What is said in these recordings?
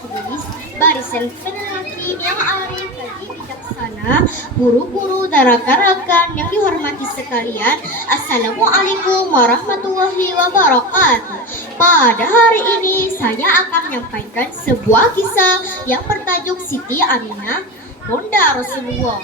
Tulis barisan peneliti yang arif lagi bijaksana, guru-guru dan rekan-rekan yang dihormati sekalian. Assalamualaikum warahmatullahi wabarakatuh. Pada hari ini saya akan menyampaikan sebuah kisah yang bertajuk Siti Aminah Bonda Rasulullah.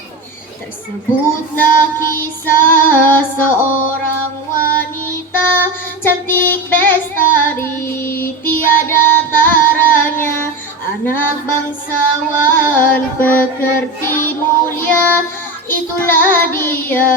Tersebutlah kisah seorang wanita cantik bestari tiada taranya, anak bangsawan pekerti mulia, itulah dia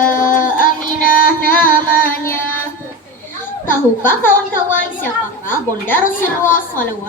Aminah namanya. Tahukah kawan-kawan siapakah Bonda Rasulullah SAW?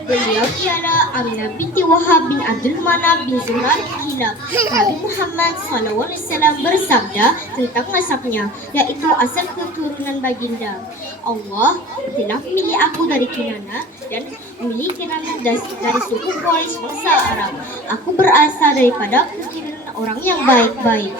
Beliau ialah Aminah binti Wahab bin Abdul Manaf bin Zuhra bin Hilal. Nabi Muhammad SAW bersabda tentang nasabnya, yaitu asal keturunan baginda. Allah telah memilih aku dari Kinana dan memilih Kinana dari suku Quraisy bangsa Arab. Aku berasal daripada keturunan orang yang baik-baik.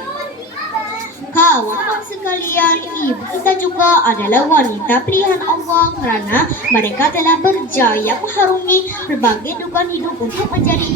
Kawan-kawan sekalian, ibu kita juga adalah wanita pilihan Allah kerana mereka telah berjaya mengharungi berbagai dugaan hidup untuk menjadi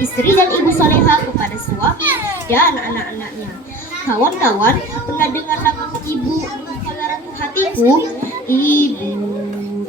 istri dan ibu solehah kepada suami dan anak-anaknya. Kawan-kawan, pernah dengar lagu Ibu Engkaulah Ratu Hatiku? Ibu,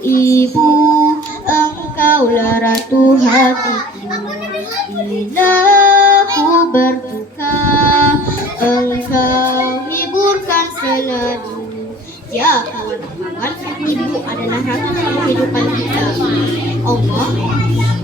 ibu, engkaulah ratu hatiku. Bila ku berduka, engkau hiburkan selalu. Ya kawan-kawan, ibu adalah ratu dalam kehidupan kita. Allah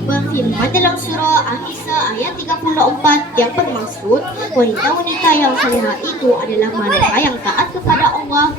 berfirman dalam surah An-Nisa ayat 34 yang bermaksud wanita-wanita yang salihah itu adalah mereka yang taat kepada Allah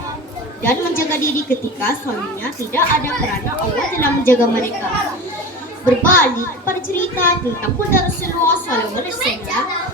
dan menjaga diri ketika suaminya tidak ada kerana Allah telah menjaga mereka. Berbalik kepada cerita tentang Bonda Rasulullah SAW,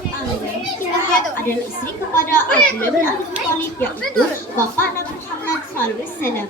Aminah binti Wahab adalah istri kepada Abdullah bin Abi Thalib, yaitu bapa Nabi Muhammad SAW.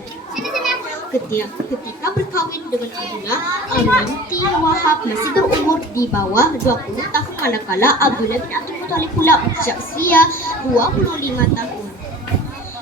Ketika berkahwin dengan Abdullah, Aminah binti Wahab masih berumur di bawah 20 tahun, manakala Abdullah bin Abi Thalib pula berusia 25 tahun.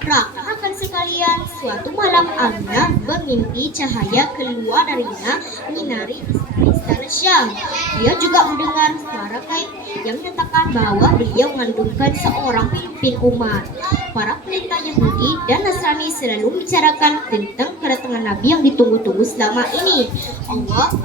Rakan-rakan sekalian, suatu malam Aminah bermimpi cahaya keluar darinya menyinari istana Syam. Dia juga mendengar suara gaib yang menyatakan bahwa beliau mengandungkan seorang pemimpin umat. Para pendeta Yahudi dan Nasrani selalu membicarakan tentang kedatangan Nabi yang ditunggu-tunggu selama ini. Allah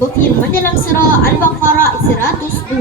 berfirman dalam surah Al-Baqarah 129.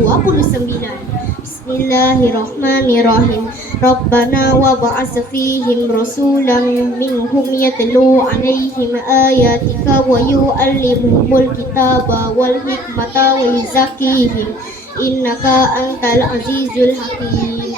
Bismillahirrahmanirrahim. Rabbana wa ba'ats fihim rasulan minhum yatlu 'alaihim ayatika wa yu'allimuhumul kitaba wal hikmata wa yuzakkihim innaka antal azizul hakim.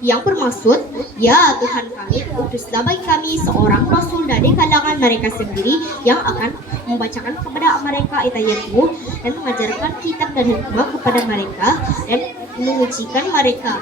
Yang bermaksud, ya Tuhan kami, utuslah bagi kami seorang rasul dari kalangan mereka sendiri yang akan membacakan kepada mereka ayat-ayat-Mu dan mengajarkan kitab dan hikmah kepada mereka dan mengujikan mereka.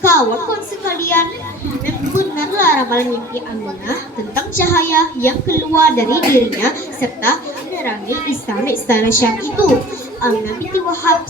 Kawan-kawan sekalian, benarlah ramalan mimpi Aminah tentang cahaya yang keluar dari dirinya serta menerangi istana-istana Syam itu. Aminah binti Wahab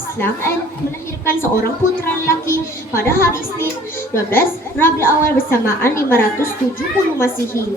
melahirkan seorang putra lelaki pada hari Isnin 12 Rabiul Awal bersamaan 570 Masehi.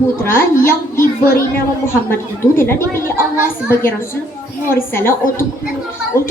Putra yang diberi nama Muhammad itu telah dipilih Allah sebagai Rasul Risalah untuk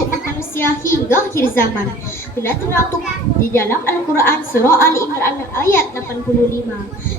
manusia hingga akhir zaman. Telah termaktub di dalam Al-Quran surah Ali Imran ayat 85.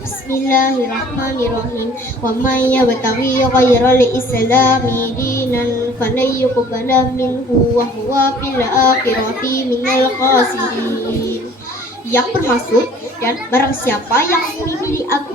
Bismillahirrahmanirrahim. Wa may yabtaghi ghayral islami dinan falan yuqbala minhu wa huwa fil akhirati minal khasirin. Yang bermaksud, dan barang siapa yang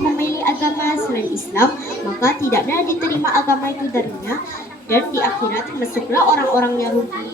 memilih agama selain Islam, maka tidaklah diterima agama itu darinya, dan di akhirat masuklah orang-orang yang rugi.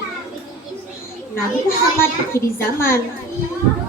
Nabi Muhammad akhir zaman,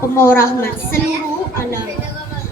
pembawa rahmat seluruh alam,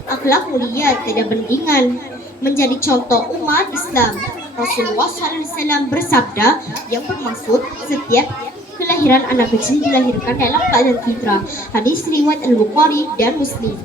akhlak mulia tidak bandingan, menjadi contoh umat Islam. Rasulullah SAW bersabda yang bermaksud setiap kelahiran anak kecil dilahirkan dalam keadaan fitrah. Hadis riwayat Al-Bukhari dan Muslim.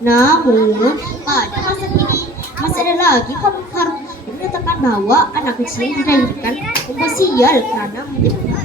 Namun pada masa kini masih ada lagi kaum yang menyatakan bahwa anak kecil dilahirkan membuat sial karena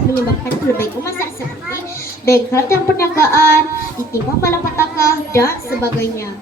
menyebabkan perbaikan masalah seperti bengkel dan perniagaan, ditimbang malapetaka dan sebagainya.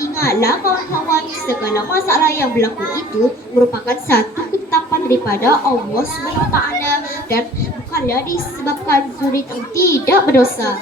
Ingatlah kawan-kawan, segala masalah yang berlaku itu merupakan satu ketetapan daripada Allah Subhanahu Wa Taala dan bukanlah disebabkan zuriat yang tidak berdosa.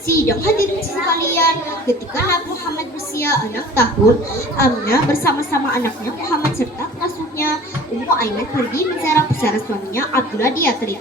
Sidang hadirin sekalian, ketika Nabi Muhammad berusia 6 tahun, Aminah bersama-sama anaknya Muhammad serta pengasuhnya Ummu Aiman pergi menziarah pusara suaminya Abdullah di Yathrib.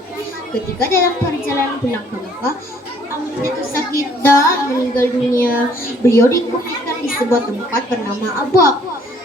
Ketika dalam perjalanan pulang ke Mekah, Aminah jatuh sakit dan meninggal dunia. Beliau dikuburkan di sebuah tempat bernama Abwaq.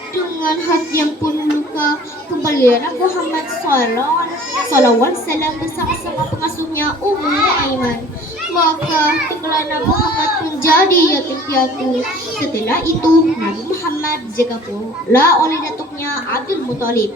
Dengan hati yang penuh luka, kembali Nabi Muhammad SAW bersama-sama pengasuhnya Ummu Aiman. Maka tinggallah Nabi Muhammad menjadi yatim piatu. Setelah itu Nabi Muhammad dijaga pula oleh datuknya Abdul Muthalib.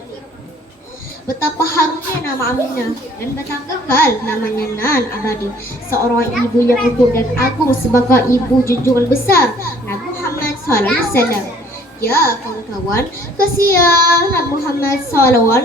Betapa harumnya nama Aminah dan betapa kekal namanya nan abadi. Seorang ibu yang utuh dan agung sebagai ibu junjungan besar Nabi Muhammad SAW. Ya kawan-kawan, kasihan Nabi Muhammad SAW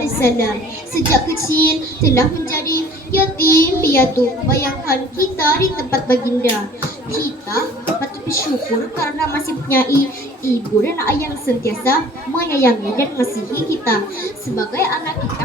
sejak kecil telah menjadi yatim piatu. Bayangkan kita di tempat baginda. Kita patut bersyukur karena masih mempunyai ibu dan ayah yang sentiasa menyayangi dan mengasihi kita. Sebagai anak kita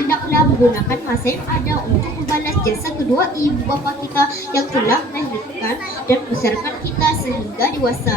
hendaklah menggunakan masa yang ada untuk membalas jasa kedua ibu bapa kita yang telah melahirkan dan membesarkan kita sehingga dewasa.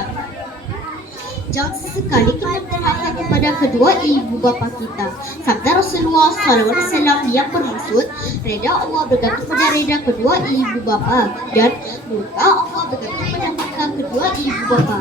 Jangan sesekali kita terhadap kepada kedua ibu bapa kita. Sabda Rasulullah SAW yang bermaksud reda Allah bergantung pada reda kedua ibu bapa dan murka Allah bergantung pada murka kedua ibu bapa.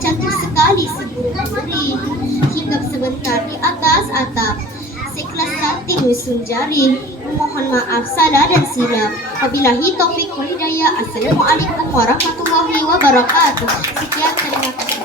Cantik sekali sebelum berdiri hingga sebentar di atas atap. Seikhlas hati nusun jari. Mohon maaf salah dan silap. Wabillahi taufik wal hidayah. Assalamualaikum warahmatullahi wabarakatuh. Sekian, terima kasih.